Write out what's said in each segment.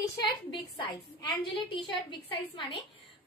টি shirt big size, অ্যাঞ্জেলের T shirt big size মানে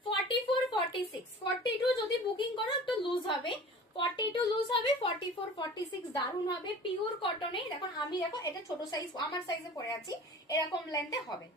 44 46 42 যদি বুকিং করো একটু লুজ হবে, 42 লুজ হবে, 44 46 দারুন হবে, পিওর কটনে। দেখুন আমি দেখো এটা ছোট সাইজ, আমার সাইজে পরে আছি, এরকম লেন্থে হবে,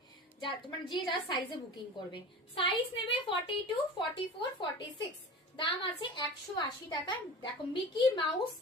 যা মানে যে যা সাইজে বুকিং করবে। সাইজ নেবে 42 44 46, দাম আছে 180 টাকা। দেখো মিকি মাউস,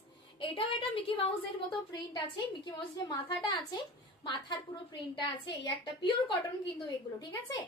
এটাও একটা মিকি মাউসের মতো প্রিন্ট আছে, মিকি মাউস যে মাথাটা আছে মাথার পুরো প্রিন্টটা আছে, এই একটা পিওর কটন কিন্তু এগুলো, ঠিক আছে।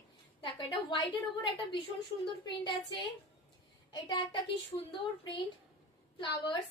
দেখো এটা হোয়াইটের উপর একটা ভীষণ সুন্দর প্রিন্ট আছে, এটা একটা কি সুন্দর প্রিন্ট, ফ্লাওয়ার্স,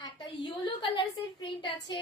একটা ইয়েলো কালারস এর প্রিন্ট আছে,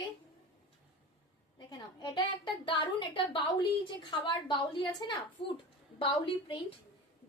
দেখে নাও। এটা একটা দারুন একটা বাউলি, যে খাবার বাউলি আছে না, ফুড বাউলি প্রিন্ট।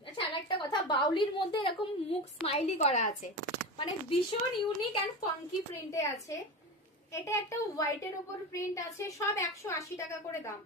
আচ্ছা আর একটা কথা, বাউলির মধ্যে এরকম মুখ স্মাইলি করা আছে, মানে ভীষণ ইউনিক এন্ড ফাঙ্কি প্রিন্টে আছে। এটা একটা হোয়াইটের উপর প্রিন্ট আছে, সব 180 টাকা করে দাম।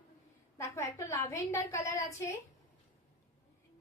দেখো একটা লাভেন্ডার কালার আছে,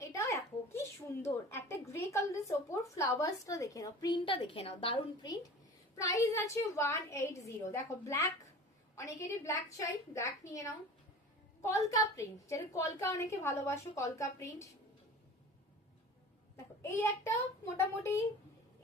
এটাও দেখো কি সুন্দর, একটা গ্রে কালারের উপর ফ্লাওয়ার্সটা দেখে নাও, প্রিন্টটা দেখে নাও, দারুন প্রিন্ট। প্রাইস আছে 180। দেখো ব্ল্যাক, অনেকেরই ব্ল্যাক চাই, ব্ল্যাক নিয়ে নাও। কলকা প্রিন্ট, যেটা কলকা অনেকে ভালোবাসো, কলকা প্রিন্ট। দেখো এই একটা মোটামুটি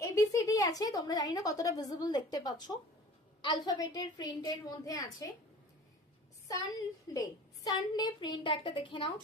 এবিসিডি আছে, তোমরা জানি না কতটা ভিজিবল দেখতে পাচ্ছ, অ্যালফাবেটের প্রিন্টের মধ্যে আছে। সানডে, সানডে প্রিন্ট একটা দেখে নাও।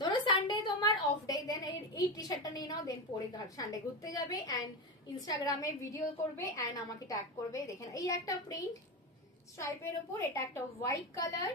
ধরো সানডে তোমার অফ ডে, দেন এই টি শার্টটা নিয়ে নাও, দেন পরে সানডে ঘুরতে যাবে এন্ড ইনস্টাগ্রামে ভিডিও করবে এন্ড আমাকে ট্যাগ করবে। দেখে নাও এই একটা প্রিন্ট স্ট্রাইপের উপর, এটা একটা হোয়াইট কালার,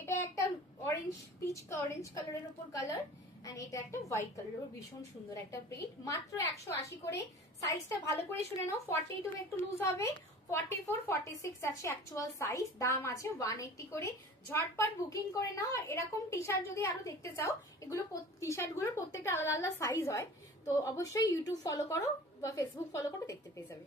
এটা একটা অরেঞ্জ পিচ অরেঞ্জ কালারের উপর কালার, এন্ড এটা একটা হোয়াইট কালারের উপর ভীষণ সুন্দর একটা প্রিন্ট। মাত্র 180 করে। সাইজটা ভালো করে শুনে নাও, 42 একটু লুজ হবে, 44 46 আছে অ্যাকচুয়াল সাইজ, দাম আছে 180 করে। ঝটপট বুকিং করে নাও। আর এরকম টি শার্ট যদি আরো দেখতে চাও, এগুলো টি শার্ট গুলোর প্রত্যেকটা আলাদা আলাদা সাইজ হয়, তো অবশ্যই ইউটিউব ফলো করো বা ফেসবুক ফলো করো, দেখতে পেয়ে যাবে।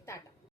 টাটা।